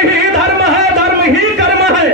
ही धर्म है, धर्म ही कर्म है।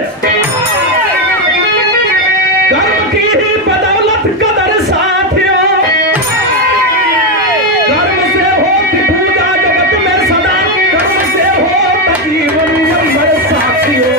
कर्म की ही बदौलत कदर साथियों, कर्म से होती पूजा जगत में सदा, कर्म से होता जीवन अमर साथियों।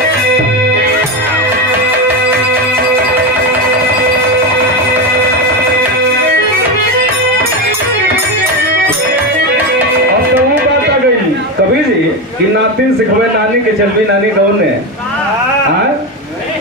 कबीर जी कि नातिन सिखवे नानी के चलवी नानी कौन है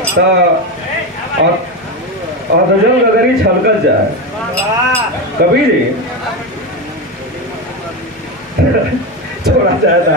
तो अधजल गगरी छलकत जाए। कबीर जी छोड़ा चाहता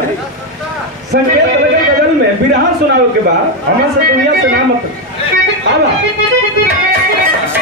संकेत लगल गजल में बिरहा सुनाओ के बाद हमारे से दुनिया से नाम आवा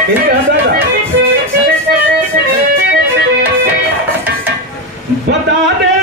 इनके हटाता बता दे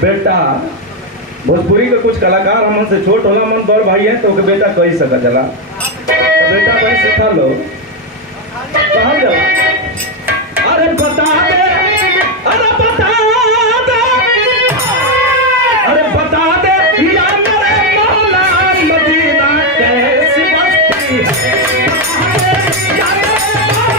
बेटा। भोजपुरी के कुछ कलाकार हमन से छोट होला मन बड़ भाई है तो के बेटा कही सका चला तो बेटा कहीं सिखा लो कहा जला। अरे बता दे, अरे बता दे, अरे बता दे या मेरे मौला मदीना कैसी बस्ती है।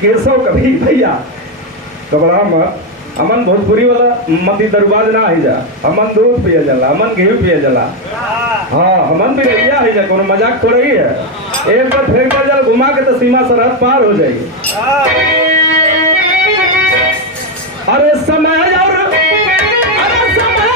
केशव कभी भैया घबरा मत, अमन भोजपुरी वाला मती दरबाज ना ही जा, अमन दूध पिया जला, अमन घी पिया जला। हाँ हमन भी रहिया ही जा, कोनो मजाक थोड़ा ही है। एक बार फेंक बार जल घुमा के तो सीमा सरहद पार हो जाएगी। अरे समय और अरे समय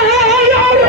और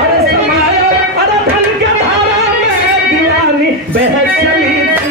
अरे समय और अरे धन के धारा में दीवानी बह चली थी।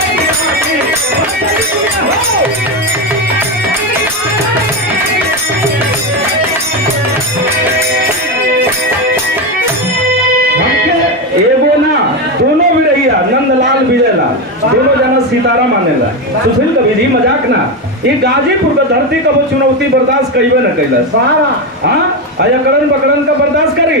एगो ना दोनों भी रहिया नंदलाल विजयलाल दोनों जना सितारा मानेला। सुशील कभी जी मजाक ना, ये गाजीपुर का धरती का वो चुनौती बर्दाश्त कईबे न कैलस। हाँ अयकड़न बकड़न का बर्दाश्त करी।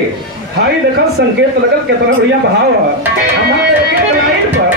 हाई देखा संकेत लगल कितना बढ़िया भाव है। हमारे एक एक लाइन पर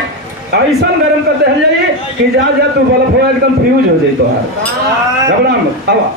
ऐसा गरम कर दे जाइए कि जा जा तू बल्ब हो एकदम फ्यूज हो जाए। तो घबरा मत आवा।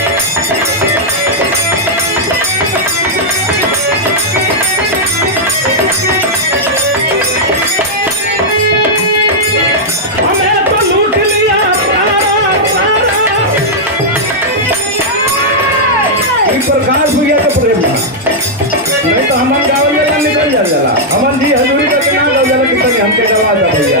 प्रकाश भैया तो प्रेम नहीं तो हमन गावल जला निकल जा जला। हमन जी हजूरी करके ना गाव जला कितने हमके गवा जा भैया।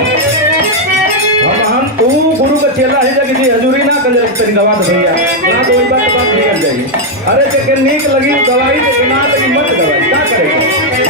हम तू गुरु का चेला है जब जी हजूरी ना कर जला कितने गवा दे भैया ना तो वही बात निकल जाएगी। अरे के नीक लगी दवाई के ना लगी मत दवाई क्या करेगा।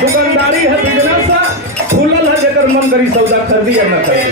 दुकानदारी है बिजनेस खुलल है जकर मन करी सौदा खरीदी या न खरीदी।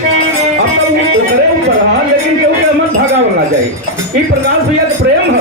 अब तो करे ऊपर हाँ लेकिन केहू के मन भागावल ना जाए। ई प्रकाश भैया के प्रेम है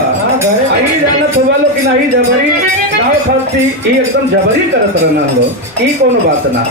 आई जानत हो वालो कि नहीं जबरी गाँव खर्ची ई एकदम जबरी करत रहना लो। ई कोनो बात ना,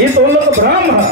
ई तो लोग भ्रम है।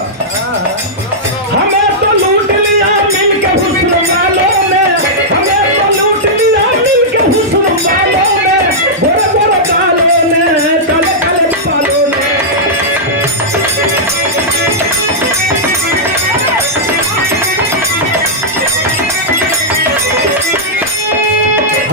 हमें तो लूट लिया मिल के हुस्न वालों ने, हमें तो लूट लिया मिल के हुस्न वालों ने, गोरे गोरे कालों ने, काले काले बालों ने।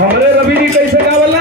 हमरे रवि जी कैसे गावला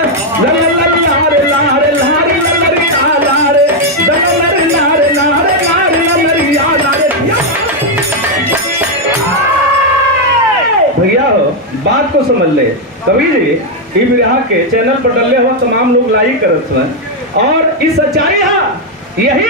भैया हो बात को समझ ले। कबीर जी ई बिरहा के चैनल पर डले हो तमाम लोग लाइक करत हैं और इस सच्चाई है यही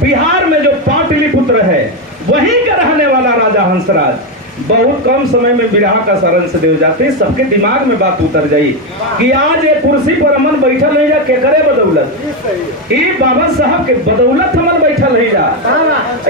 बिहार में जो पाटलिपुत्र है वहीं का रहने वाला राजा हंसराज बहुत कम समय में बिरहा का सारंश दे जाते सबके दिमाग में बात उतर जाई कि आज ये कुर्सी पर अमन बैठल नहीं जा के करे बदौलत ये बाबा साहब के बदौलत हमन बैठल नहीं जा।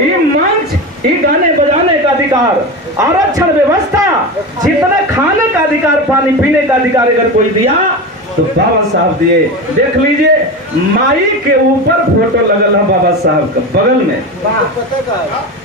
ये मंच ये गाने बजाने का अधिकार आरक्षण व्यवस्था जितने खाने का अधिकार पानी पीने का अधिकार अगर कोई दिया तो बाबा साहब दिए। देख लीजिए माई के ऊपर फोटो लगल है बाबा साहब का बगल में,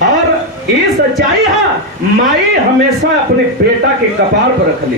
और ये सच्चाई है माई हमेशा अपने बेटा के कपार पर रख ली।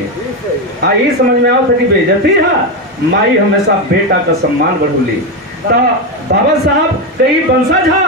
ये समझ में आओ था कि बेइज्जती है, माई हमेशा बेटा का सम्मान बढ़ोली। तो बाबा साहब कई वंशज है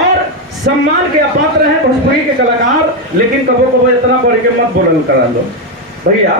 और सम्मान के अपात्र हैं भोजपुरी के कलाकार, लेकिन कबो कबो इतना बढ़ के मत बोलल करा लो भैया।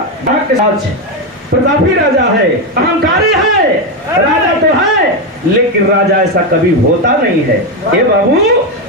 प्रतापी राजा है, अहंकारी है, राजा तो है, लेकिन राजा ऐसा कभी होता नहीं है। ये बाबू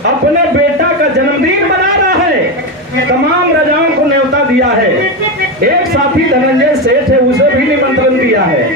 अपने बेटा का जन्मदिन मना रहा है, तमाम राजाओं को न्योता दिया है। एक साथी धनंजय सेठ है, उसे भी निमंत्रण दिया है,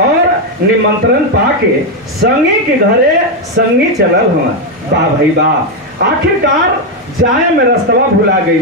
और निमंत्रण पाके संगी के घरे संगी चलल हम। वाह भाई वाह, आखिरकार जाए में रास्तवा भुला गई।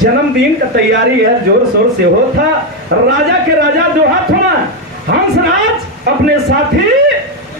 जन्मदिन का तैयारी है जोर शोर से हो था। राजा के राजा जो हाथ हुआ हंसराज अपने साथी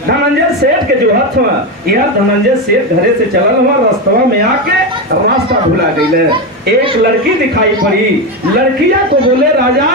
धनंजय सेठ के जो हाथ हुआ, यह धनंजय सेठ घरे से चलल हुआ, रास्तवा में आके रास्ता भुला गई। एक लड़की दिखाई पड़ी, लड़किया को बोले राजा,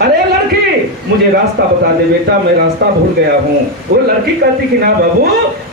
अरे लड़की मुझे रास्ता बता दे बेटा, मैं रास्ता भूल गया हूँ। वो लड़की कहती कि ना बाबू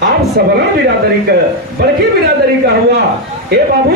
आप सवर्ण बिरादरी का, बड़की बिरादरी का हुआ। ए बाबू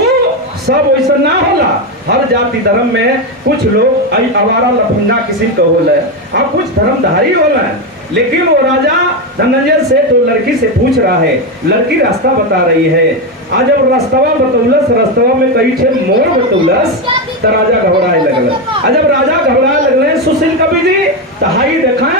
सब वैसा ना होला, हर जाति धर्म में कुछ लोग आवारा लफंगा किसी को होला और कुछ धर्मधारी होला। लेकिन वो राजा धनंजय से तो लड़की से पूछ रहा है, लड़की रास्ता बता रही है। आज जब रास्तवा बतौलस, रास्तवा में कई छे मोड़ बतौलस, तो राजा घबराए लगल। जब राजा घबराए लगले सुशील कवि जी तहाई देखा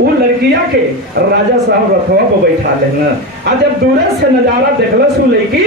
वो लड़किया के राजा साहब रथवा पर बैठा लेना। जब दूर से नजारा देखलस वो लड़की,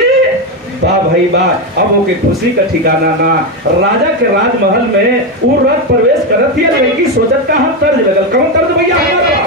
वाह भाई वाह, अब ओके खुशी का ठिकाना ना। राजा के राजमहल में वो रथ प्रवेश करत ही लड़की सोचत का हम तर्ज लगल, कौन तर्ज भैया हमारा?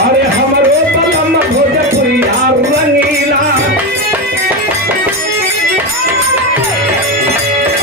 अरे हमरो बलम भोजपुरिया रंगीला,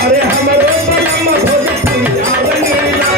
अरे हमरो बलम भोजपुरिया रंगीला,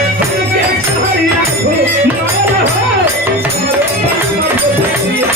के सहारिया को मार है, हमरो बलम भोजपुरिया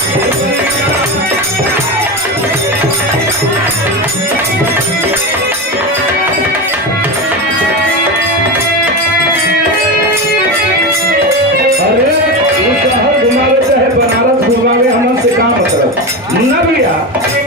ना भैया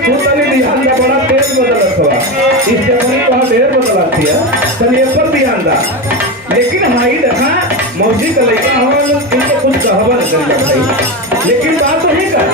तू तनी ध्यान दा, बड़ा तेज बदलत हुआ इससे बड़ी वहाँ देर बदलत है, तनी पर ध्यान दा। लेकिन हाई देखा मौसी का लड़का हमारे इनको कुछ कहवा नहीं कर, लेकिन बात तो नहीं कर,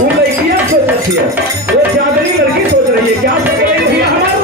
वो लड़कियां सोचती है, वो चांदनी लड़की सोच रही है, क्या सोच रही है हमारे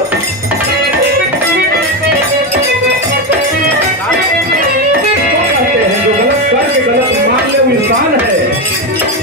कहते हैं जो गलत करके गलत मान ले वो इंसान है।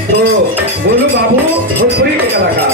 तो बोलू बाबू भोजपुरी के कलाकार,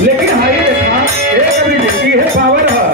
लेकिन हाई देखा एक अभी लिखी है पावर है,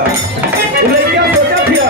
लड़कियां सोचा थिया,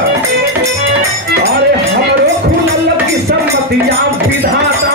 अरे हमरो खुलल की सम्मतिया विधाता,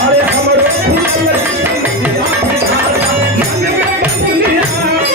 अरे हमरो खुलल की सम्मतिया विधाता, मन में बंदिया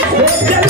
सोचले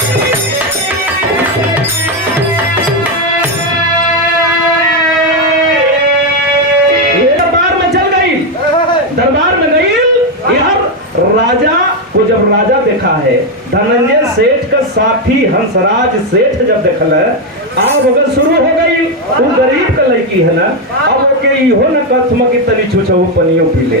राजा को जब राजा देखा है, धनंजय सेठ का साथी हंसराज सेठ जब देखल, अब अगर शुरू हो गई वो गरीब का लड़की है ना, अब ओके इहो न कथम की तनी छुछहु पनियो पी ले।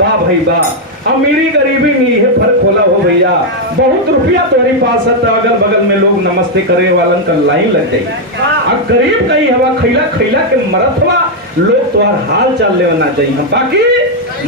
वाह भाई वाह, अमीरी गरीबी में यह फर्क होला हो भैया। बहुत रुपया तुम्हारे पास है तो अगल बगल में लोग नमस्ते करे वालन का लाइन लग गई। अब गरीब कहीं हवा खैला खैला के मरत हुआ लोग तुम्हार हाल चाल लेना चाहिए, बाकी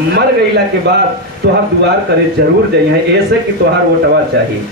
मर गईला के बाद तुहार दुआर करे जरूर जाइए, ऐसे कि तुहार वोटवा चाहिए।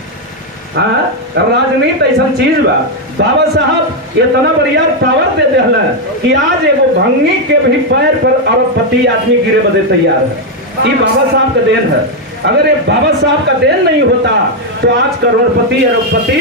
हाँ, राजनीति ऐसा चीज बा। बाबा साहब इतना बढ़िया पावर दे दिला कि आज एगो भंगी के भी पैर पर अरबपति आदमी गिरे बदे तैयार है। ये बाबा साहब का देन है। अगर ये बाबा साहब का देन नहीं होता तो आज करोड़पति अरबपति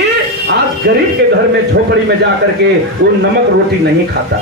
आज गरीब के घर में झोपड़ी में जा करके वो नमक रोटी नहीं खाता।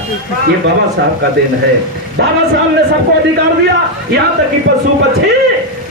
ये बाबा साहब का देन है। बाबा साहब ने सबको अधिकार दिया, यहाँ तक कि पशु पक्षी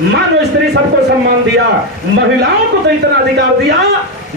मानव स्त्री सबको सम्मान दिया। महिलाओं को तो इतना अधिकार दिया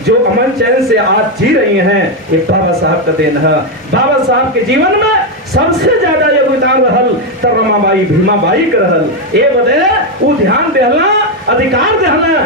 जो अमन चैन से आज जी रही हैं, ये बाबा साहब का देन है। बाबा साहब के जीवन में सबसे ज्यादा योगदान रहल तो रमाबाई भीमाबाई के रहल। ए बदे वो ध्यान देहला, अधिकार देहला।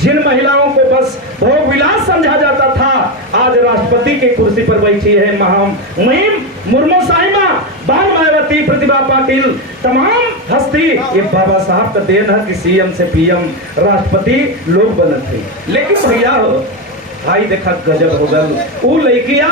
जिन महिलाओं को बस भोग विलास समझा जाता था आज राष्ट्रपति की कुर्सी पर बैठी है मुहिम मुर्मू साहिबा, बाल मायावती, प्रतिभा पाटिल, तमाम हस्ती ये बाबा साहब का देन है कि सीएम से पीएम राष्ट्रपति लोग बनते थे। लेकिन भैया हो भाई देखा गजब हो गल, वो लड़किया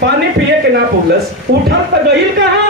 पानी पिए के ना पुलस उठल तो गईल कहा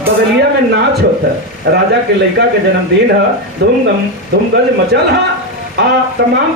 बगलिया में नाच होता। राजा के लड़का के जन्मदिन है, धूमगंज मचल है।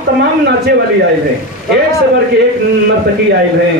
तमाम नाचे वाली आए हैं, एक से बढ़ के एक नर्तकी आए हैं।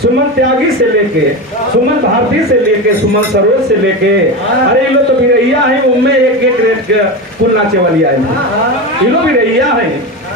सुमन त्यागी से लेके सुमन भारती से लेके सुमन सरोज से लेके अरे ये लोग तो बिरैया है, उनमें एक एक रेट के कुल नाचे वाली आए हैं। ये लोग बिरैया है,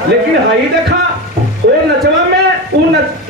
लेकिन हाई देखा वो नचवा में वो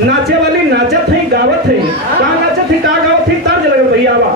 नाचे वाली नाचत है, गावत है। कहाँ नाचत है, कहाँ गावत है, तर्ज लगल भैया बा।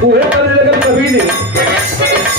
वो तर्ज लगल कभी नहीं।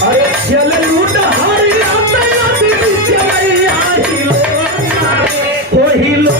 अरे चल लूट हरी कोई लो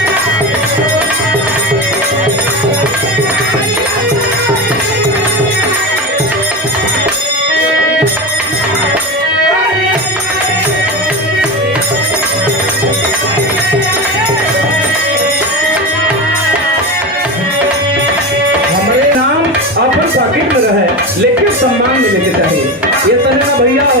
लेकिन सम्मान मिले के चाहिए। ये तने भैया हो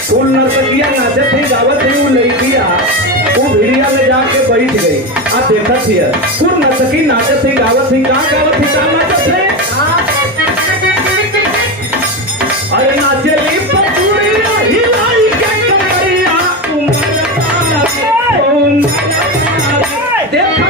फूल नर्तकिया नाचत थी गावत थी, वो लड़किया वो भिड़िया में जाके बैठ गई। आप देखत थी फूल नर्तकी नाचत थी गावत थी, कहाँ गावत थी, कहाँ नाचत थे। अरे नाचे ली पचुड़िया हिलाई के कमरिया देखा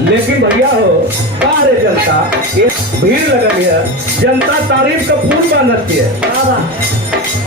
लेकिन भैया हो बाहर जनता ये भीड़ लगल है, जनता तारीफ का फूल बांधती है।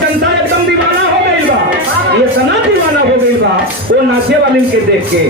जनता एकदम दीवाना हो गई बा, ये सना दीवाना हो गई बा। वो नाचे वालिन के देख के,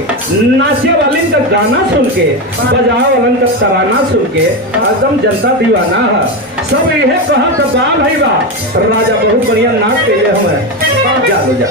नाचे वालिन का गाना सुन के, बजाओ वालन का तराना सुन के एकदम जनता दीवाना है। सब यह कहा तो बा भाई बा राजा बहुत बढ़िया नाच के लिए हमें जा लो जा।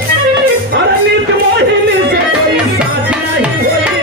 अरे नित मोहिनी से कोई साथ नहीं होई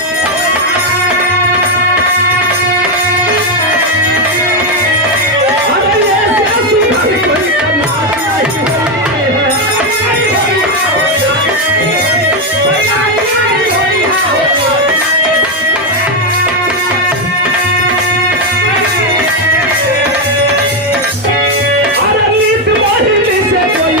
कोई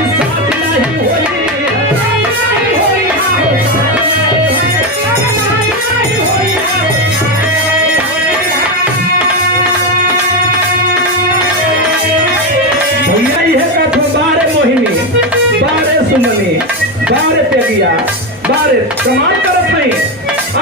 बारे समाज करत नहीं।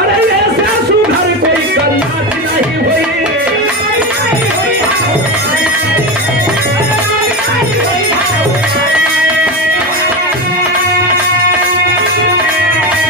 अरे ऐसा सुधर कोई कन्या नहीं हुई।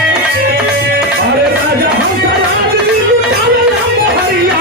अरे राजा हम राज लुटावे मोहरिया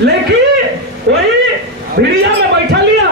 लेकिन वही भिड़िया में बैठा लिया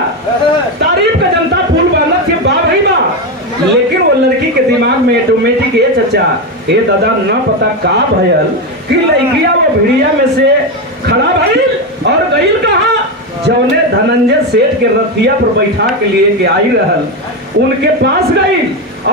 तारीफ का जनता फूल बांधा थी बा भाई बा। लेकिन वो लड़की के दिमाग में ऑटोमेटिक ये चचा ये दादा न पता का भयल कि लड़किया वो भिड़िया में से खड़ा भइल और गईल कहा जौने धनंजय सेठ के रथिया पर बैठा के लिए के आई रहल उनके पास गई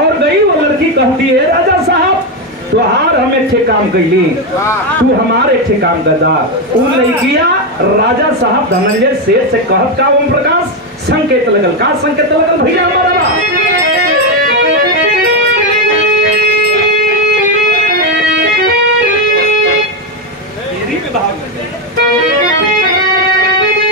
और गई। वो लड़की कहती है राजा साहब तुहार हम एक काम कैली तू हमारे एक काम करदा। उन लड़किया राजा साहब धनंजय सेठ से कहत का ओम प्रकाश संकेत लगल का संकेत लगल भैया हमारा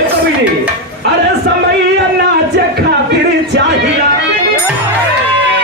अरे समय नाच खातिर चाहिए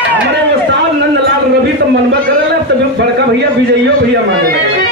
हमारे उस्ताद नंदलाल रवि तो मनबा करे तब बड़का भैया विजयो भैया माने लगे।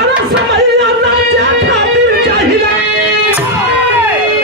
अरे समय नाच खातिर चाहिए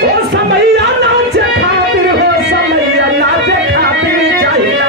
ओ समय नाच खातिर हो समय नाच खातिर चाहिए।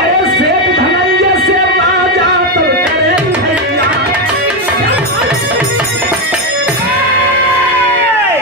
अरे सेठ धनंजय से राजा तो करे भैया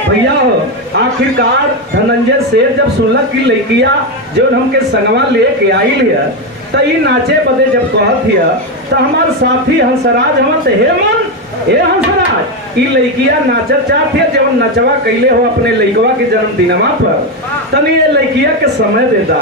भैया हो। आखिरकार धनंजय सेठ जब सुनलक की लड़किया जो हमके संगवा लेके आई लिया तो ये नाचे बदे जब कहत हिया तो हमार साथी हंसराज हम हे मन हे हंसराज ये लड़किया नाचत चाहती है जब नचवा कैले हो अपने लड़कवा के जन्मदिनवा पर तब ये लड़किया के समय देता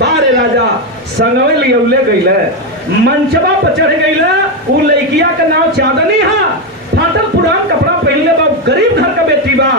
बारे राजा संगवे लियौले गईले मंचवा पर चढ़ गईले। उ लड़किया का नाम चांदनी हा फाटल पुरान कपड़ा पहनले बा गरीब घर का बेटी बा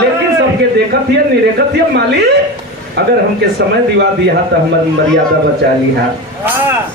लेकिन सबके देखत हिय निरेखत हिय मालिक अगर हमके समय दिवा दिया तो हमारी मर्यादा बचा ली है।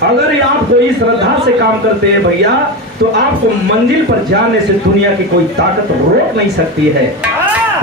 अगर आप कोई श्रद्धा से काम करते हैं भैया तो आपको मंजिल पर जाने से दुनिया की कोई ताकत रोक नहीं सकती है।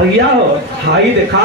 भैया हो हाई देखा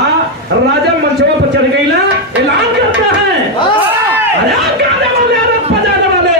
राजा मंचवा पर चढ़ गई ना ऐलान करता है अरे गाने वाले अरे बजाने वाले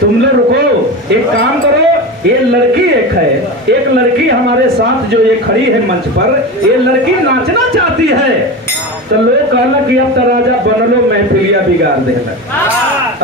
तुम लोग रुको एक काम करो। ये लड़की एक लड़की हमारे साथ जो ये खड़ी है मंच पर ये लड़की नाचना चाहती है तो लोग कहला कि अब तो राजा बनलो महफिलिया बिगाड़ दे।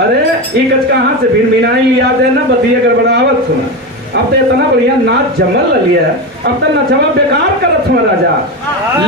अरे ये कच कहाँ से फिर मीनाई लिया दे ना बतिया गड़बड़ावत सुना। अब तो इतना बढ़िया नाच जमल लिया अब तो नचवा बेकार करत हुआ राजा।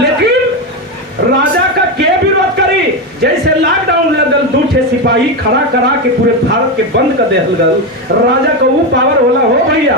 लेकिन राजा का के विरोध करी जैसे लॉकडाउन लगल दूठे सिपाही खड़ा करा के पूरे भारत के बंद कर देहल गल। राजा का वो पावर होला हो भैया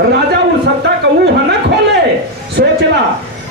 राजा वो सत्ता का वो हना खोले सोचला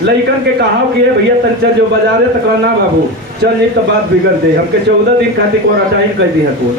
लइकन के कहा कि भैया तंचल जो बाजारे तक ना बाबू चल नहीं तो बात बिगड़ दे हमके 14 दिन खातिर क्वारंटाइन कर दी है तू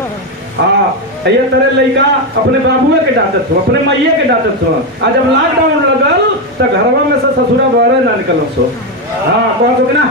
ये तरह लड़का अपने बाबुए के डांटत हो अपने मैये के डांटत हो। आज जब लॉकडाउन लगल तो घरवा में से ससुरा बाहर ना निकल सो हाँ कह दो ना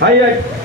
हाई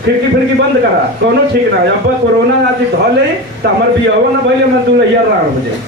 खिड़की बंद करा कोनो ठीक ना अब कोरोना आज धले तो हमार बियाहो ना भइले मैं दुलैया राण हो जाए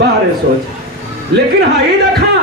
बाहर सोच। लेकिन हाई देखा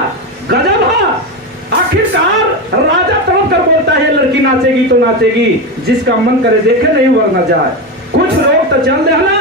गजब है आखिरकार राजा तड़प कर बोलता है लड़की नाचेगी तो नाचेगी जिसका मन करे देखे नहीं वरना जाए। कुछ लोग तो चल देना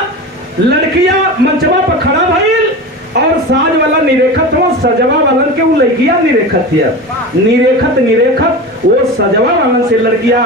लड़कियां मंचवा पर खड़ा भइल और साज वाला निरेखत हो सजवा वालन के वो लड़कियां निरेखत है निरेखत वो सजवा वालन से लड़कियां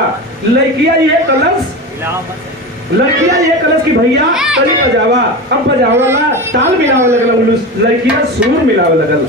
ये कलश की भैया तनी बजावा अब बजावा वाला ताल मिलावे लगल लड़कियां सुर मिलावे लगल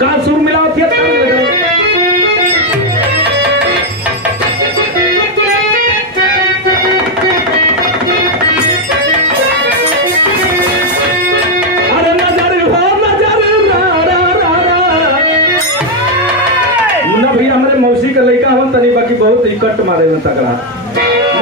का सुर मिलावती है ताल लगल। मौसी का लड़का हो तनी बाकी बहुत इकट्ठ मारे में तगड़ा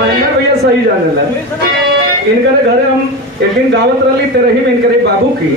महिला भैया सही जाने लगे इनकरे घरे हम एक दिन गावत रही तेरही में इनकरे बाबू की।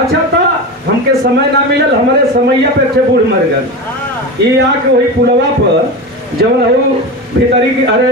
अच्छा था हमके समय ना मिलल, हमारे समैया पे अच्छे बूढ़ मर गए। ये आके वही पुलवा पर जवन हो भीतरी की अरे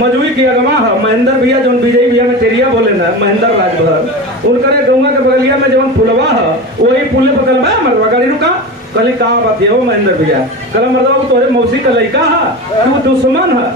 मजूई की अगवा है महेंद्र भैया जवन विजय भैया में तेरिया बोले ना महेंद्र राजभर उनकरे गौवा के बगलिया में जवन पुलवा है वही पुल पर कल मरवा गाड़ी रुका कल कहा बात है वो महेंद्र भैया कल मरवा तोरे मौसी का लड़का है तू दुश्मन है।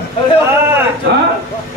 हाँ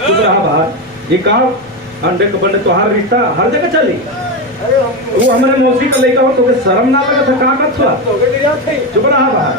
चुप रहा बाहर ये कहा अंडे के बंडे तोहार रिश्ता हर जगह चली वो हमारे मौसी का लड़का हो तो शर्म ना लगा था कहा कर चुप रहा बाहर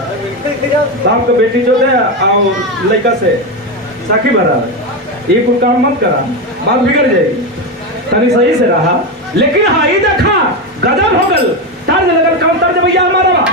साहब का बेटी जो दे आओ लड़का से साखी भरा ये कुछ काम मत करा बात बिगड़ जाएगी तनी सही से रहा। लेकिन हाँ ही देखा गजब हो गल तर्ज लगल कम तर्ज भैया हमारा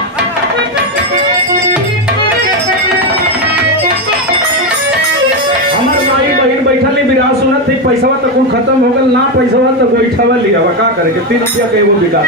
हमार माई बहन बैठल नहीं बिराह सुनत थी पैसा तो कुल खत्म हो गल ना पैसा तो गोईठा लिया का करे के 3 रुपया के एगो बिका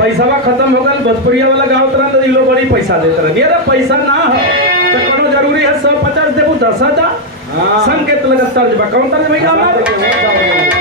पैसा खत्म हो गल भोजपुरिया वाला गाँव तरह लो बड़ी पैसा देते रहे मेरा पैसा ना है तो कोनो जरूरी है 150 देबू 10,000 संकेत लगा तर्ज बा कौन तर्ज भैया हमार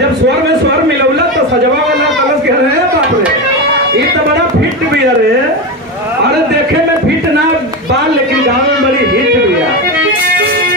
जब स्वर में स्वर मिलौला तो सजवा वाला कलश कह रहे हैं बाप रे ये तो बड़ा फिट भी अरे अरे देखे में फिट ना बाल लेकिन गाँव में बड़ी हिट भी है।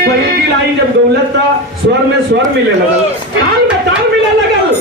पहली की लाइन जब गौलत था स्वर में स्वर मिले लगल ताल में ताल मिले लगल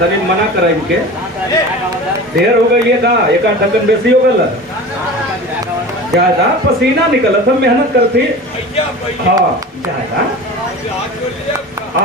तनी मना करा इनके ढेर हो गई का एक ढक्कन बेसी हो गल ज्यादा पसीना निकल था मेहनत करती हाँ ज्यादा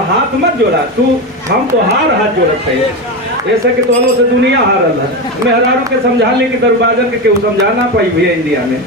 हाथ मत जोड़ा तू हम तो हाथ जोड़त है ऐसा कि दोनों से दुनिया हारल है मेहरारू के समझा ले कि दरवाजन के केहू समझा ना पाई भैया इंडिया में।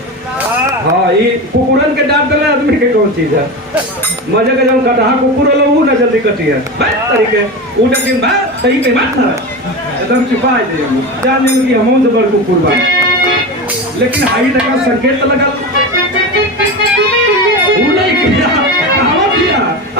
हाँ ये कुकुरन के डांट दिला आदमी के कौन चीज है मजे के जब कटहा कुकुर लो वो ना जल्दी कटी है तरीके वो दिन बात सही पे मत एकदम छुपा दे जान कि हम से बड़ कुकुर बा लेकिन हाई तक संकेत लगा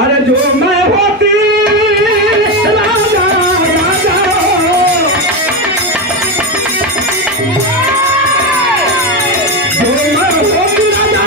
अरे जो मैं होती राजा राजा जो मैं होती राजा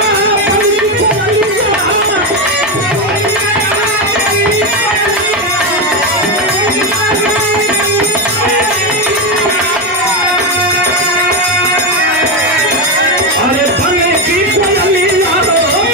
अरे बन की कोयलिया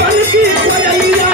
बन की कोयलिया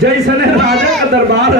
जैसने राजा का दरबार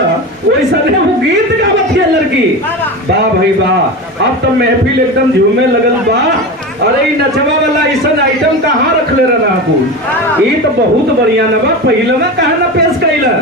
वैसने वो गीत गावत है लड़की वाह भाई वाह अब तो महफिल एकदम झूमे लगल बा। अरे नचवा वाला ऐसा आइटम कहाँ रख ले रहा आप ये तो बहुत बढ़िया न बा पहले में कहा ना पेश कैला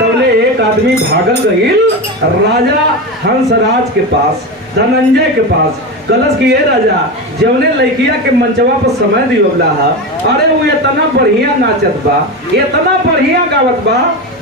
तबले एक आदमी भागल गईल राजा हंसराज के पास धनंजय के पास कलश की ये राजा जवने लड़किया के मंचवा पर समय दियोला है अरे वो इतना बढ़िया नाचत बा इतना बढ़िया गावत बा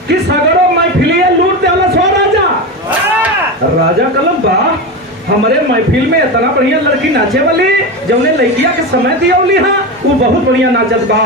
कि सगरो महफिलिया लूट देला सो राजा राजा कलम बा हमारे महफिल में इतना बढ़िया लड़की नाचे वाली जवने लड़किया के समय दियोली है वो बहुत बढ़िया नाचत बा।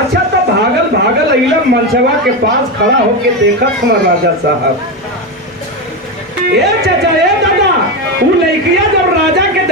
अच्छा तो भागल भागल अइला मंचवा के पास खड़ा होके देखत हमार राजा साहब ए चाचा ए दादा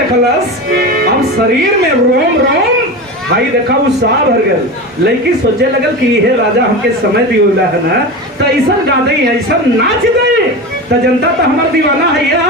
देखलस अब शरीर में रोम रोम भाई देखा उत्साह भर गल। लड़की सोचे लगल कि यह राजा हमके समय दियोला है ना, तो ऐसा गा दई ऐसा नाच दई तो जनता तो हमार दीवाना है या,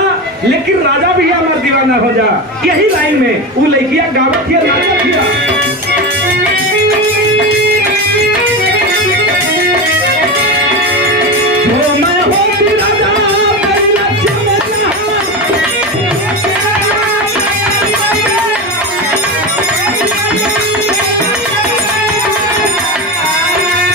लेकिन राजा भी हमार दीवाना हो जा। यही लाइन में वो लड़कियां गावत हिया नाचत हिया।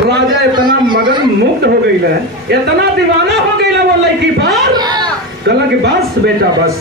राजा इतना मगन मुग्ध हो गई है, इतना दीवाना हो गई है वो लड़की पर, कहला कि बस बेटा बस,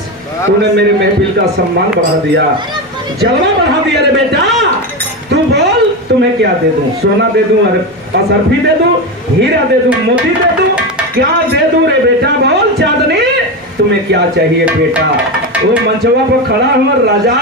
तूने मेरे महफिल का सम्मान बढ़ा दिया, जलवा बढ़ा दिया रे बेटा। तू बोल तुम्हें क्या दे दूं? सोना दे दूं, अरे असरफी दे दूं, हीरा दे दूं, मोती दे दूं, क्या दे दूं रे बेटा? बोल चांदनी तुम्हें क्या चाहिए बेटा? वो मंचवा पर खड़ा हुआ राजा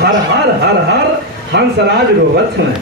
हर हर हर हर हंसराज रोवत है,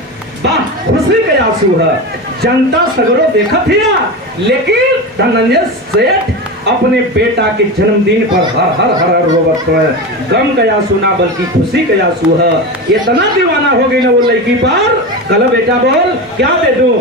वाह खुशी के आंसू है। जनता सगरो देखत हिया, लेकिन धनंजय सेठ अपने बेटा के जन्मदिन पर हर हर हर हर रोवत है। गम का आंसू ना बल्कि खुशी का आंसू है। इतना दीवाना हो गई ना वो लड़की पर, कल बेटा बोल क्या दे दूं?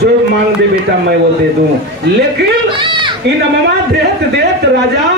जो मांग दे बेटा मैं वो दे दूं। लेकिन इन अम्मा देत देत राजा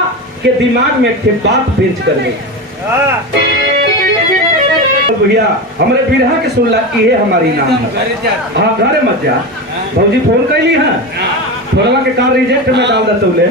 के दिमाग में एक बात पेंच कर गई। भैया हमारे बिरहा के सुनला ये हमारी नाम है। हाँ घरे मत जा भौजी फोन कैली है, फोनवा के कार रिजेक्ट में डाल देते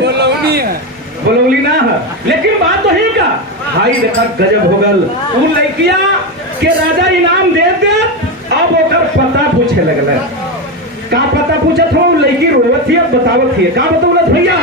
बोलौली ना है, लेकिन बात तो ही का भाई देखा गजब हो गल। उन लड़किया के राजा इनाम दे दे, अब ओकर पता पूछे लगल। का पता पूछत हो? लड़की रोवत थी, अब बतावत थी का बतौलत भैया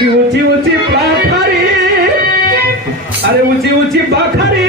ऊंची ऊंची बाखरी, अरे ऊंची ऊंची बाखरी,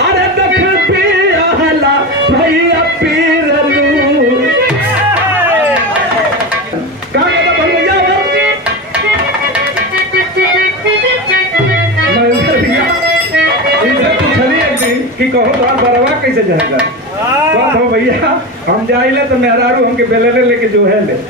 अरे देख पियाला भैया पीरलू का भैया इनसे पूछली एक दिन कि कहो तो बरवा कैसे जाएगा? तो भैया हम जाइले तो मेहरारू हमके बेले लेके जो है ले।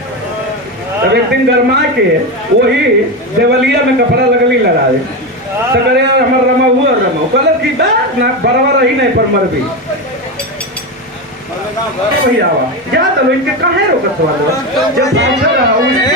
तब एक दिन गरमा के वही देवलिया में कपड़ा लगली लड़ाए, तो करे हमार रमा हुआ रमा कहल कि ना बराबर रही नहीं पर मर भी भैया जा तो इनके काहे रोकत वालो जब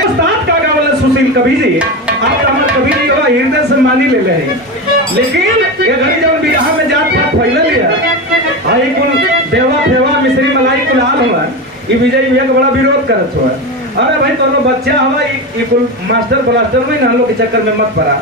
उस्ताद का गावल सुशील कवि जी, आप तो हमारे कवि जी हो हृदय से मानी ले ले, लेकिन ये घड़ी जब बिरहा में जात पात फैल लिया आई कुल देवा फेवा मिश्री मलाई कुल हाल हुआ, ये विजय भैया का बड़ा विरोध करत हुआ। अरे भाई दोनों बच्चा हवा ये मास्टर ब्लास्टर में ना लोग के चक्कर में मत पड़ा।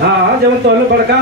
हाँ जब तो बड़का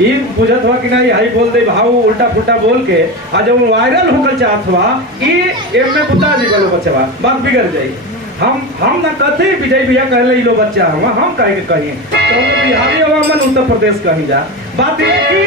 ये बुझत हुआ कि नहीं हाई बोल दे भाव उल्टा फुल्टा बोल के, आज जब वायरल होकर चाहत हुआ ये में बुता जी बोलो बच्चा बात बिगड़ जाये। हम ना कहते विजय भैया कहले लो बच्चा हम कहे के कहीं तो बिहारी हवा मन उत्तर प्रदेश कहीं जा। बात ये कि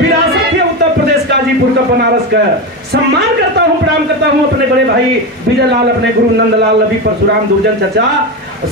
विरासत है उत्तर प्रदेश गाजीपुर का बनारस का। सम्मान करता हूँ प्रणाम करता हूँ अपने बड़े भाई विजय लाल, अपने गुरु नंदलाल, रवि परशुराम, दुर्जन चचा,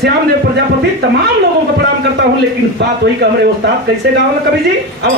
श्याम देव प्रजापति, तमाम लोगों को प्रणाम करता हूँ। लेकिन बात वही का हमारे उस्ताद कैसे गावल कवि जी अब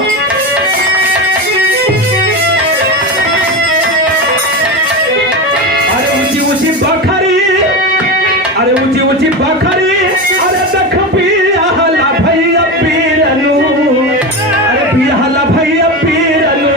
अरे ऊंची ऊंची बखरी, अरे ऊंची ऊंची बखरी, अरे देख पियाला भैया पीरनु, अरे पियाला भैया पीरनु,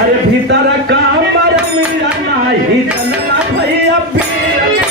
अरे भीतर का मर मिला नाही जनला भैया पीरनु।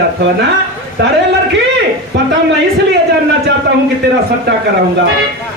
चाहता हो ना? तारे लड़की पता मैं इसलिए जानना चाहता हूँ कि तेरा सट्टा कराऊंगा,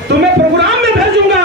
तुम्हें प्रोग्राम में भेजूंगा,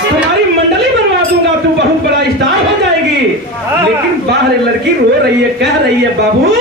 तुम्हारी मंडली बनवा दूंगा, तू बहुत बड़ा स्टार हो जाएगी। लेकिन बाहर लड़की रो रही है, कह रही है बाबू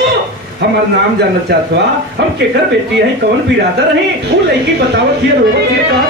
हमार नाम जानना चाहता, हम केकर बेटी है, कौन बिरादर है? वो लड़की बतावत है, रोवत है, कहा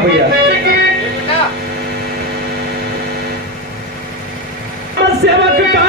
भैया सेवक का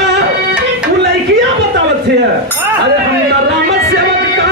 वो लड़कियां बतावत है, अरे हम राम सेवक का,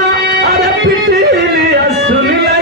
अरे पिटलिया सुन लिया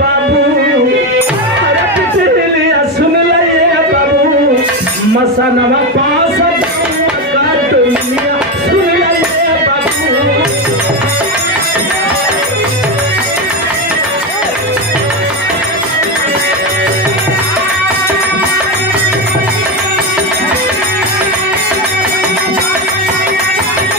बाबू, अरे पिटलिया सुन लिया बाबू, मसनवा पास का दुनिया सुन लिया बाबू।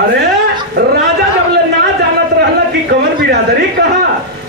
अरे राजा जबले ना जानत रहला कि कौन बिरादरी कहा,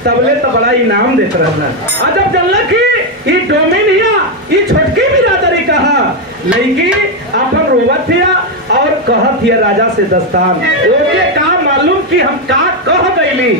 तबले तो बड़ा इनाम देत रहला। और जब जानला कि ई डोमिनिया ई छोटकी बिरादरी कहा, लड़की अपन रोवत हिया और कहत हिया राजा से दस्तान, ओके का मालूम कि हम का कह गईली,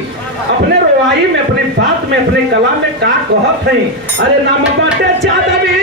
अपने रोवाई में, अपने बात में, अपने कला में का कहत है। अरे नाम बाटे चादवी,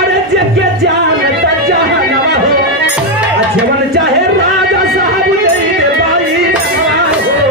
अरे जगे जान त जहानवा हो, जीवन चाहे राजा साहब दे बाई हो।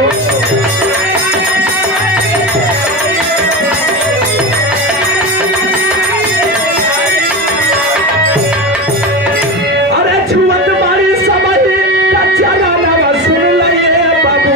अरे छुअत बारी समझी कच्चा गाना सुन लिये बाबू,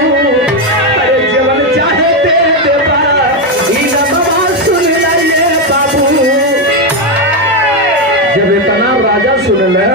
अरे जीवन चाहे दे बा ई नवा सुन लिये बाबू। जब इतना राजा सुन ले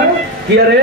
कि अरे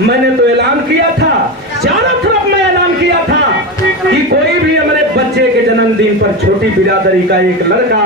मैंने तो ऐलान किया था, चारों तरफ मैं ऐलान किया था कि कोई भी हमारे बच्चे के जन्मदिन पर छोटी बिरादरी का एक लड़का,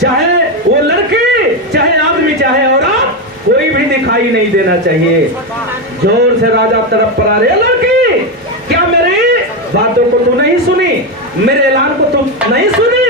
चाहे वो लड़की, चाहे आदमी, चाहे औरत, कोई भी दिखाई नहीं देना चाहिए। जोर से राजा तरफ पर आ रहे, लड़की क्या मेरी बातों को तू नहीं सुनी, मेरे ऐलान को तू नहीं सुनी?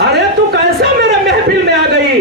अरे तू कैसा मेरे महफिल में आ गई?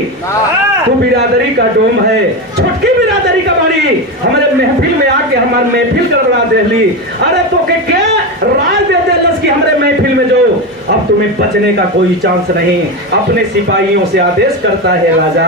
तू बिरादरी का डोम है, छोटकी बिरादरी का बाड़ी हमारे महफिल में आके हमारे महफिल गड़बड़ा देली। अरे तो के क्या राज दे देलस कि हमारे महफिल में जो, अब तुम्हें बचने का कोई चांस नहीं। अपने सिपाहियों से आदेश करता है राजा,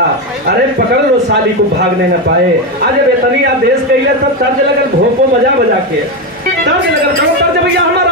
अरे पकड़ लो साली को, भागने न पाए। आज वेतनी आदेश कैले तब तर्ज लगल भोपो बजा बजा के, तर्ज लगल करो तर्ज भैया हमारा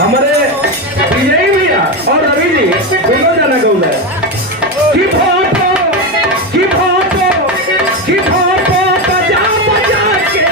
हमारे विजयी भैया और रवि जी दोनों जना गौल है कि फोटो कि फोटो कि फोटो बजा बजा के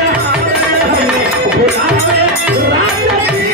बुलावे राजा की,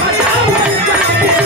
बजा बजा के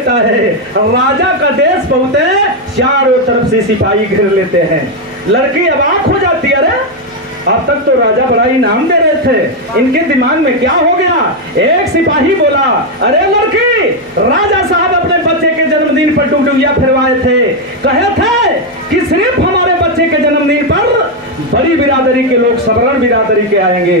राजा का देश पहुंचे, चारों तरफ से सिपाही घेर लेते हैं। लड़की अवाक हो जाती है, अरे अब तक तो राजा बड़ा इनाम दे रहे थे, इनके दिमाग में क्या हो गया। एक सिपाही बोला, अरे लड़की, राजा साहब अपने बच्चे के जन्मदिन पर डुगडुगिया फिरवाए थे, कहे थे कि सिर्फ हमारे बच्चे के जन्मदिन पर बड़ी बिरादरी के लोग सवर्ण बिरादरी के आएंगे,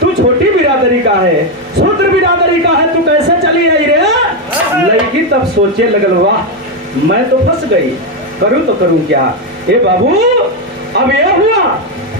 तू छोटी बिरादरी का है, शूद्र बिरादरी का है, तू कैसे चली आई रे। लड़की तब सोचे लगल, वाह मैं तो फंस गई, करूं तो करूं क्या। ए बाबू, अब यह हुआ,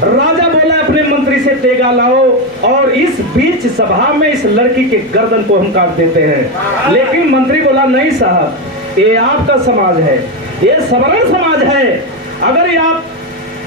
राजा बोला अपने मंत्री से तेगा लाओ और इस बीच सभा में इस लड़की के गर्दन को हम काट देते हैं। लेकिन मंत्री बोला, नहीं साहब, ये आपका समाज है, ये सवर्ण समाज है, अगर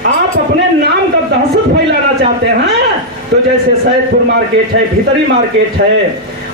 आप अपने नाम का दहशत फैलाना चाहते हैं तो जैसे सैदपुर मार्केट है, भीतरी मार्केट है,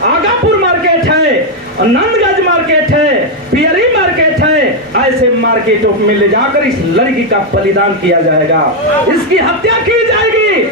आगापुर मार्केट है, नंदगंज मार्केट है, पियरी मार्केट है, ऐसे मार्केटों में ले जाकर इस लड़की का बलिदान किया जाएगा, इसकी हत्या की जाएगी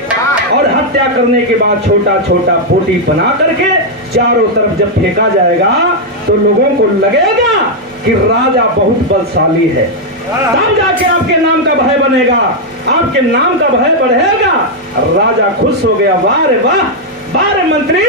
और हत्या करने के बाद छोटा छोटा बोटी बना करके चारों तरफ जब फेंका जाएगा तो लोगों को लगेगा कि राजा बहुत बलशाली है, तब जाके आपके नाम का भय बनेगा, आपके नाम का भय बढ़ेगा। राजा खुश हो गया, वाह रे वाह, बारे मंत्री,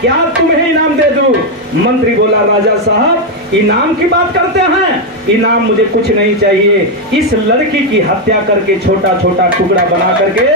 क्या तुम्हें इनाम दे दूं। मंत्री बोला, राजा साहब इनाम की बात करते हैं, इनाम मुझे कुछ नहीं चाहिए, इस लड़की की हत्या करके छोटा छोटा टुकड़ा बना करके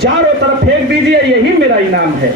चारों तरफ फेंक दीजिए, यही मेरा इनाम है।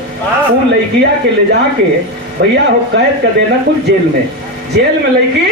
वो लड़किया के ले जाके भैया हो कैद कर देना कुछ जेल में। जेल में लड़की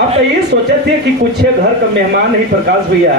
अब तो ये सोचे थे कि कुछ घर का मेहमान ही प्रकाश भैया,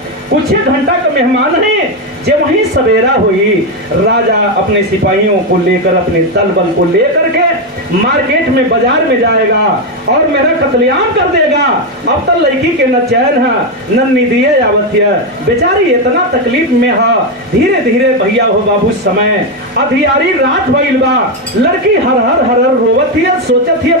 कुछ घंटा का मेहमान है। जब वहीं सवेरा हुई, राजा अपने सिपाहियों को लेकर, अपने दल बल को लेकर के मार्केट में, बाजार में जाएगा और मेरा कत्लेआम कर देगा। अब तो लड़की के न चैन है न निदिये आवत है, बेचारी इतना तकलीफ में है। धीरे धीरे भैया हो बाबू समय अधियारी रात भइल बा, लड़की हर हर हर हर रोवत है, सोचत है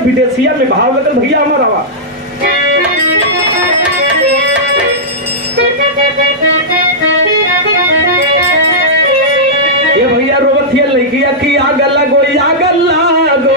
विदेशिया में भाव लगल भैया हमारा। ये भैया रोवतिया लड़किया की आग लगो, आग लागो,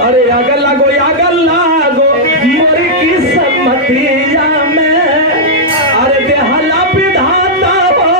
अरे आग लगो, आग लागो मोरी की सम्मतिया में, अरे बेहला विधाता हो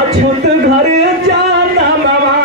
अछूत घर जाना मामा।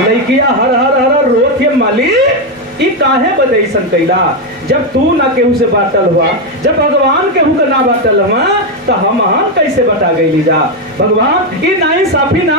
लड़किया हर हर हर रोत मालिक, ई काहे बदैसन कैला, जब तू ना केहू से बाटल हुआ, जब भगवान केहू का ना बाटल हुआ तो हम कैसे बता गई जा। भगवान ये नहीं साफी ना,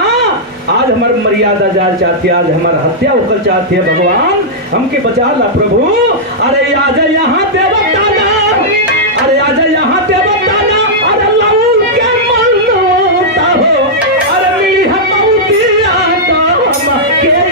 आज हमार मर्यादा जाल चाहती है, आज हमार हत्या होकर चाहती है, भगवान हमके बचा ला प्रभु। अरे आजा यहाँ देवता ना, अरे आजा यहाँ देवता ना, अरे लहू के मनोता हो, अरे मिली हम मौतिया का हम के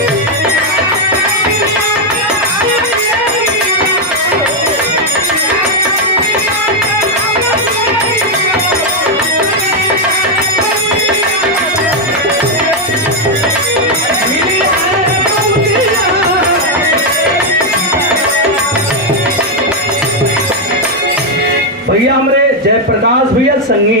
भैया हमरे जयप्रकाश भैया संगी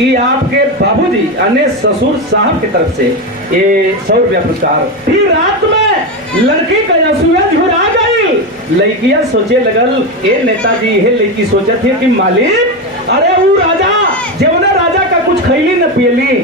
ये आपके बाबूजी अने ससुर साहब की तरफ से ये 100 रुपया पुरस्कार। फिर रात में लड़की का नसूया झुरा गई, लड़किया सोचे लगल, ए नेताजी ये लड़की सोचा थी कि मालिक अरे वो राजा जवना राजा का कुछ खैली न पियली,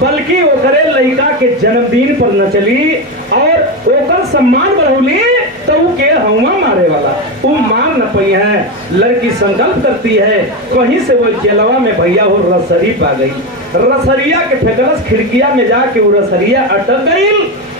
बल्कि ओकरे लड़का के जन्मदिन पर न चली और ओकर सम्मान बढ़ौली तो वो के हवा मारे वाला वो मार न पई है। लड़की संकल्प करती है, कहीं से वो जेलवा में भैया हो रसरी पा गई, रसरिया के फेंकलस खिड़किया में जाके वो रसरिया अटक गई।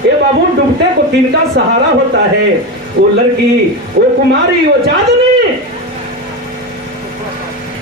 ये बाबू डूबते को तिनका सहारा होता है, वो लड़की, वो कुमारी, वो चांदनी,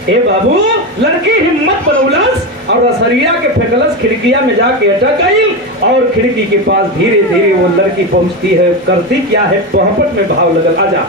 ए बाबू लड़की हिम्मत बनौलस और रसरिया के फेंकलस खिड़किया में जाके अटक गई और खिड़की के पास धीरे धीरे वो लड़की पहुंचती है। करती क्या है, पोहपट में भाव लगल, आजा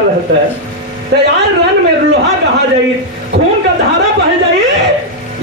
तैयार रहता है, तैयार रन में लोहा कहा जाई, खून का धारा बह जाई,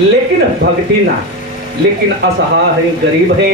लेकिन भक्ति ना, लेकिन असहाय है, गरीब है,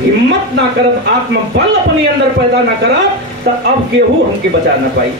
हिम्मत ना करब, आत्मबल अपने अंदर पैदा ना करब, तो अब केहू हमके बचा ना पाई।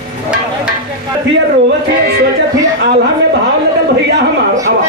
रोवत थी, सोचत थी, आल्हा में भाव लगल भैया हमार अब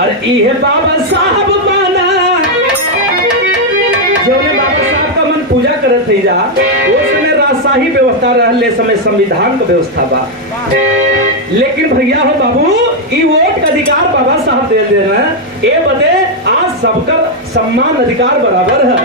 अरे इहे बाबा साहब माना, जो ने बाबा साहब का मन पूजा करत थी जा, वो समय राजशाही व्यवस्था रहले, समय संविधान का व्यवस्था बा, लेकिन भैया हो बाबू ई वोट का अधिकार बाबा साहब दे देना, ए बदे आज सबका सम्मान अधिकार बराबर है।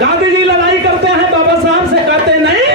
गांधी जी लड़ाई करते हैं, बाबा साहब से कहते नहीं,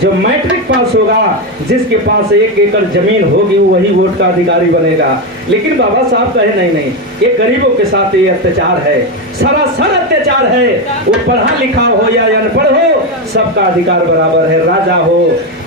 जो मैट्रिक पास होगा, जिसके पास 1 एकड़ जमीन होगी, वही वोट का अधिकारी बनेगा। लेकिन बाबा साहब कहे नहीं नहीं, ये गरीबों के साथ ये अत्याचार है, सरासर अत्याचार है, वो पढ़ा लिखा हो या अनपढ़ हो, सबका अधिकार बराबर है। राजा हो,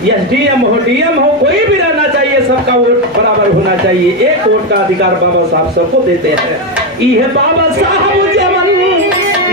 एसडीएम हो, डीएम हो, कोई भी रहना चाहिए, सबका वोट बराबर होना चाहिए। एक वोट का अधिकार बाबा साहब सबको देते हैं। यह बाबा साहब जमन,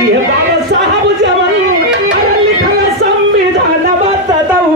यह बाबा साहब जमन लिखल संविधान बताऊ,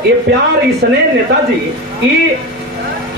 ये प्यार इसने नेताजी कि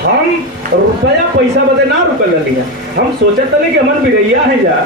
हम रुपया पैसा बदे ना रुकल लिया, हम सोचे तले कि हमन बिरैया है जा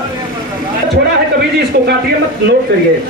छोड़ा है, कभी जी इसको काटिए मत, नोट करिए,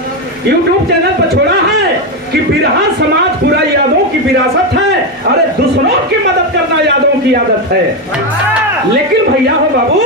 यूट्यूब चैनल पर छोड़ा है कि बिरहा समाज पूरा यादों की विरासत है, अरे दुश्मनों की मदद करना यादों की आदत है। लेकिन भैया हो बाबू,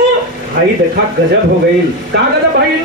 भाई देखा गजब हो गई, का गजब भाई,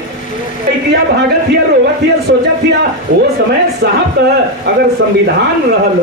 किया भागत थिया, रोवत थिया, सोचत थिया, वो समय साहब का अगर संविधान रहल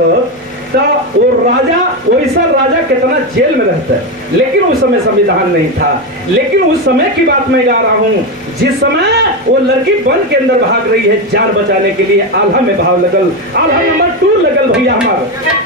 तो वो राजा, वैसा राजा कितना जेल में रहता है, लेकिन उस समय संविधान नहीं था। लेकिन उस समय की बात मैं गा रहा हूँ, जिस समय वो लड़की वन के अंदर भाग रही है जान बचाने के लिए, आल्हा में भाव लगल, आल्हा नंबर 2 लगल भैया हमारा।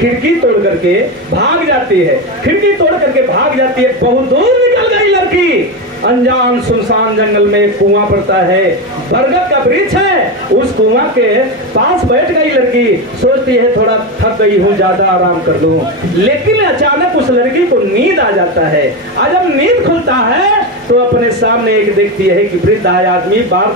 खिड़की तोड़ करके भाग जाती है, खिड़की तोड़ करके भाग जाती है, बहुत दूर निकल गई लड़की, अनजान सुनसान जंगल में कुआं पड़ता है, बरगद का वृक्ष है, उस कुआं के पास बैठ गई लड़की, सोचती है थोड़ा थक गई हूँ, ज्यादा आराम कर लूं, लेकिन अचानक उस लड़की को नींद आ जाता है। आज जब नींद खुलता है तो अपने सामने एक देखती है कि वृद्ध आदमी, बाल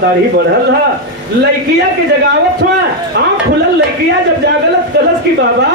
दाढ़ी बढ़ल है, लड़किया के जगावत हुआ, आँख खुलल, लड़किया जब जागलत कलश की बाबा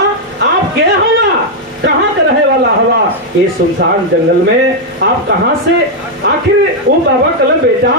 आप क्या हुआ, कहाँ का रहे वाला हवा, ये सुनसान जंगल में आप कहां से? आखिर वो बाबा कलम बेटा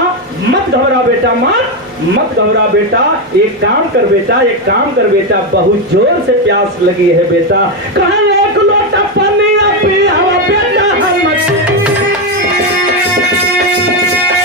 मत घबरा बेटा, मत घबरा बेटा, एक काम कर बेटा, एक काम कर बेटा, बहुत जोर से प्यास लगी है बेटा, कहा एक लोटा पानी पी हवा बेटा,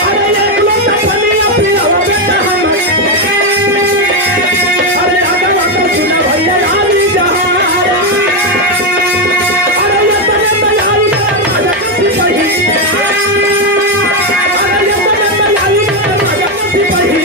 अरे एक लोटा पानी पी हवा बेटा, अरे अगर अगर सुना भैया रानी जहां, अरे ये तने तैयारी कर राजा की बही, अरे ये तने तैयारी कर राजा की बही,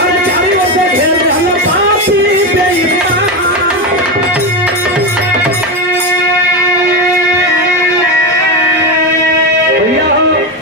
अरे चारी ओर से घेर रहना पापी बेईमान।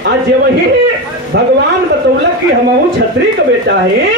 आज वही भगवान बतौलक कि हमहू छतरी का बेटा है।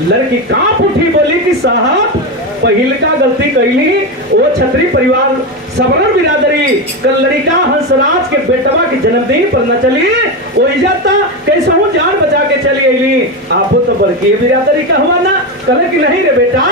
लड़की कांप उठी, बोली कि साहब पहिलका गलती कैली, वो छतरी परिवार सबरन बिरादरी कल लड़का हंसराज के बेटवा के जन्मदिन पर न चली, वो इज्जत कैसे हूँ जान बचा के चली अली। आप तो बड़की बिरादरी का हुआ ना? कहे कि नहीं रे बेटा,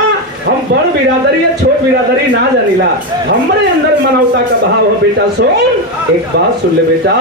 हम बड़ बिरादरी है, छोट बिरादरी ना जानिला, हमारे अंदर मानवता का भाव है बेटा। सुन एक बात सुन ले बेटा,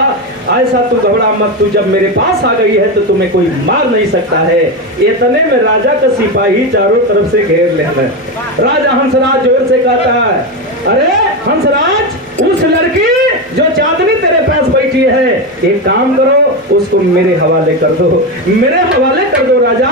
ऐसा तू घबरा मत, तू जब मेरे पास आ गई है तो तुम्हें कोई मार नहीं सकता है। इतने में राजा का सिपाही चारों तरफ से घेर ले। राजा हंसराज जोर से कहता है, अरे हंसराज, उस लड़की जो चांदनी तेरे पास बैठी है, एक काम करो, उसको मेरे हवाले कर दो, मेरे हवाले कर दो राजा,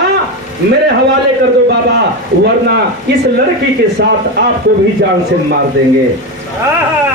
मेरे हवाले कर दो बाबा, वरना इस लड़की के साथ आपको भी जान से मार देंगे।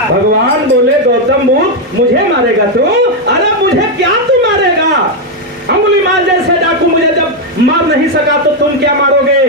भगवान बोले, गौतम बुद्ध मुझे मारेगा तू? अरे मुझे क्या तू मारेगा? अंगुलीमाल जैसे डाकू मुझे जब मार नहीं सका तो तुम क्या मारोगे?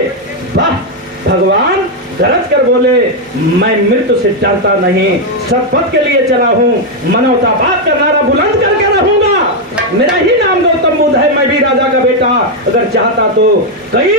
वाह! भगवान गरज कर बोले, मैं मृत्यु से डरता नहीं, सतपथ के लिए चला हूँ, मानवतावाद का नारा बुलंद करके रहूंगा। मेरा ही नाम गौतम बुद्ध है, मैं भी राजा का बेटा, अगर चाहता तो कई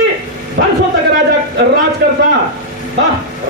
वर्षों तक राजा राज करता।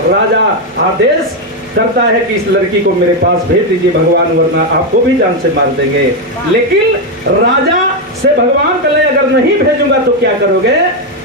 राजा आदेश करता है कि इस लड़की को मेरे पास भेज दीजिए भगवान, वरना आपको भी जान से मार देंगे। लेकिन राजा से भगवान कहे, अगर नहीं भेजूंगा तो क्या करोगे?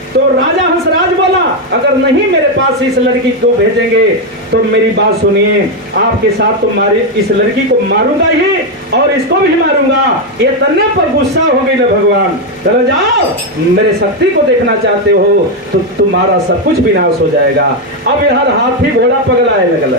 तो राजा हंसराज बोला, अगर नहीं मेरे पास इस लड़की को भेजेंगे तो मेरी बात सुनिए, आपके साथ तो मारी इस लड़की को मारूंगा ही और इसको भी मारूंगा। ये तन्ने पर गुस्सा हो गई ना भगवान, चलो जाओ, मेरे शक्ति को देखना चाहते हो तो तुम्हारा सब कुछ विनाश हो जाएगा। अब यार हाथी घोड़ा पगलाए लगल,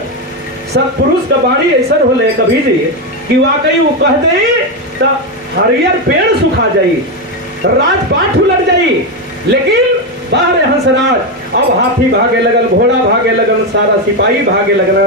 सत्पुरुष का बाणी ऐसा होले कभी जी कि वाकई वो कहते तो हरियर पेड़ सुखा जाई, राजपाट उलट जाई। लेकिन बाहर हंसराज, अब हाथी भागे लगल, घोड़ा भागे लगल, सारा सिपाही भागे लगल।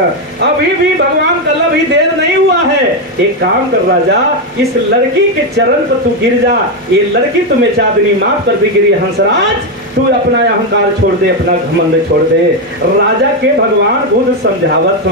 अभी भी भगवान का अभी देर नहीं हुआ है। एक काम कर राजा, इस लड़की के चरण पर तू गिर जा, ये लड़की तुम्हें चांदनी माफ कर दी। गिरी हंसराज, तू अपना अहंकार छोड़ दे, अपना घमंड छोड़ दे। राजा के भगवान खुद समझावत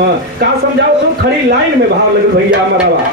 का समझाओ, तुम खड़ी लाइन में भाव लगल भैया हमारा।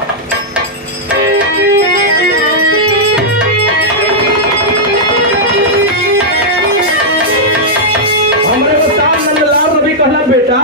बेटा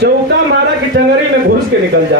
चौका मारा कि टंगरी में घुस के निकल जा,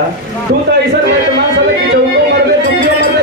तू तो ऐसा चौको मर दे, तुमको मर दे,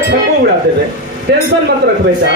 छक्को उड़ा दे, टेंशन मत रख बेटा,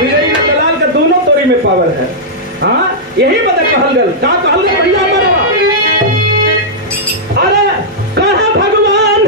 विजयी में दलाल का दोनों तोरी में पावर है। हाँ यही बता कहल गल का कहल गल भैया हमारा। अरे कहा भगवान,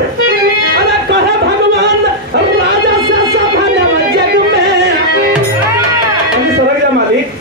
अरे कहा भगवान, राजा से सब जग में सरक जा मालिक।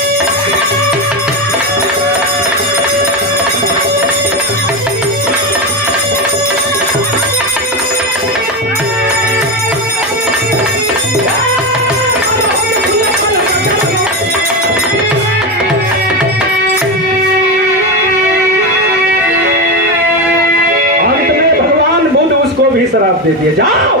शराब दे दिए, जाओ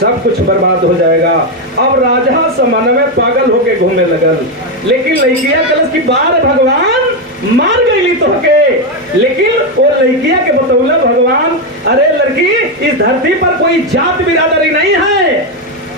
सब कुछ बर्बाद हो जाएगा। अब राजा समन में पागल होके घूमने लगल, लेकिन लड़किया कलश की बार भगवान मार गई तो के, लेकिन वो लड़किया के बतौले भगवान, अरे लड़की इस धरती पर कोई जात बिरादरी नहीं है।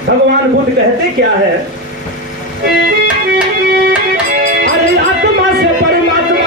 भगवान बुद्ध कहते क्या है, अरे आत्मा से परमात्मा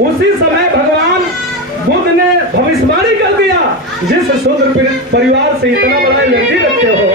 उसी समय भगवान बुद्ध ने भविष्यवाणी कर दिया, जिस शूद्र परिवार से इतना बड़ा एनर्जी रखते हो,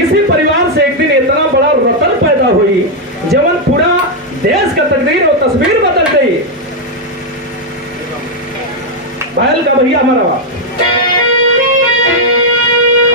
इसी परिवार से एक दिन इतना बड़ा रतन पैदा हुई, जवन पूरा देश का तकदीर और तस्वीर बदल गई। बैल का भैया हमारा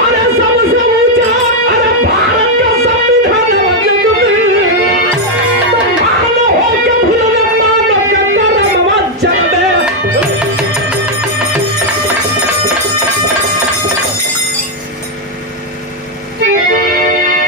अरे सबसे ऊंचा, अरे भारत का संविधान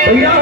भैया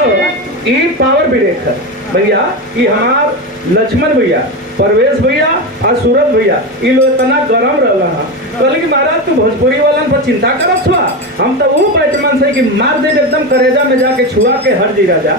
ये पावर ब्रेक है भैया। ये हमार लक्ष्मण भैया, परवेश भैया और सूरज भैया, ये लोग इतना गरम रहा कहले कि महाराज तू भोजपुरी वालन पर चिंता करत हुआ, हम तो वो बैटमैन से कि मार दे एकदम करेजा में जाके छुआ के हट जी राजा।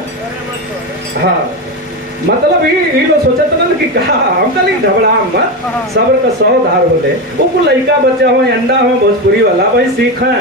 हाँ मतलब ये लोग सोचत न कि कहा हम कहली घबरा मत, सब्र का 100 धार होते। वो कुल लड़का बच्चा हो अंडा हो भोजपुरी वाला भाई सीख है।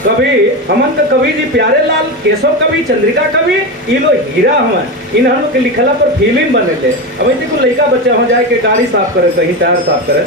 कभी हमन का कवि जी प्यारे लाल केशव कवि, चंद्रिका कवि, ये लोग हीरा हुआ, इन हम लोग के लिखला पर फिल्म बने थे। अब ऐसे को लड़का बच्चा हो जाए के गाड़ी साफ करे, कहीं टायर साफ करे।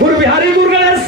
गुरु बिहारी गुरु गणेश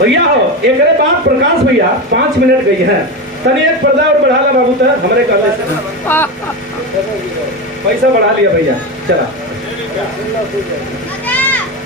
भैया हो। एक बात प्रकाश भैया 5 मिनट गई है, तनी एक पर्दा और बढ़ा ला बाबू तक हमारे पैसा बढ़ा लिया भैया। चला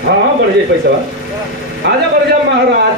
हाँ बढ़ जाए पैसा, आजा बढ़ जा महाराज।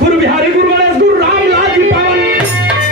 गुरु बिहारी गुरु गणेश गुरु रामलाल जी पावन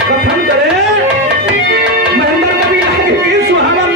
कथन करे, महेंद्र कवि लागे सुहावन,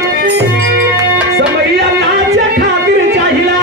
समैया नाचे खातिर चाहिला,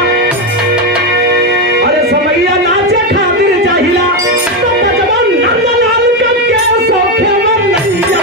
अरे समैया नाचे खातिर चाहिला, तो बचवन नंदलाल कब के सोखे मन नैया,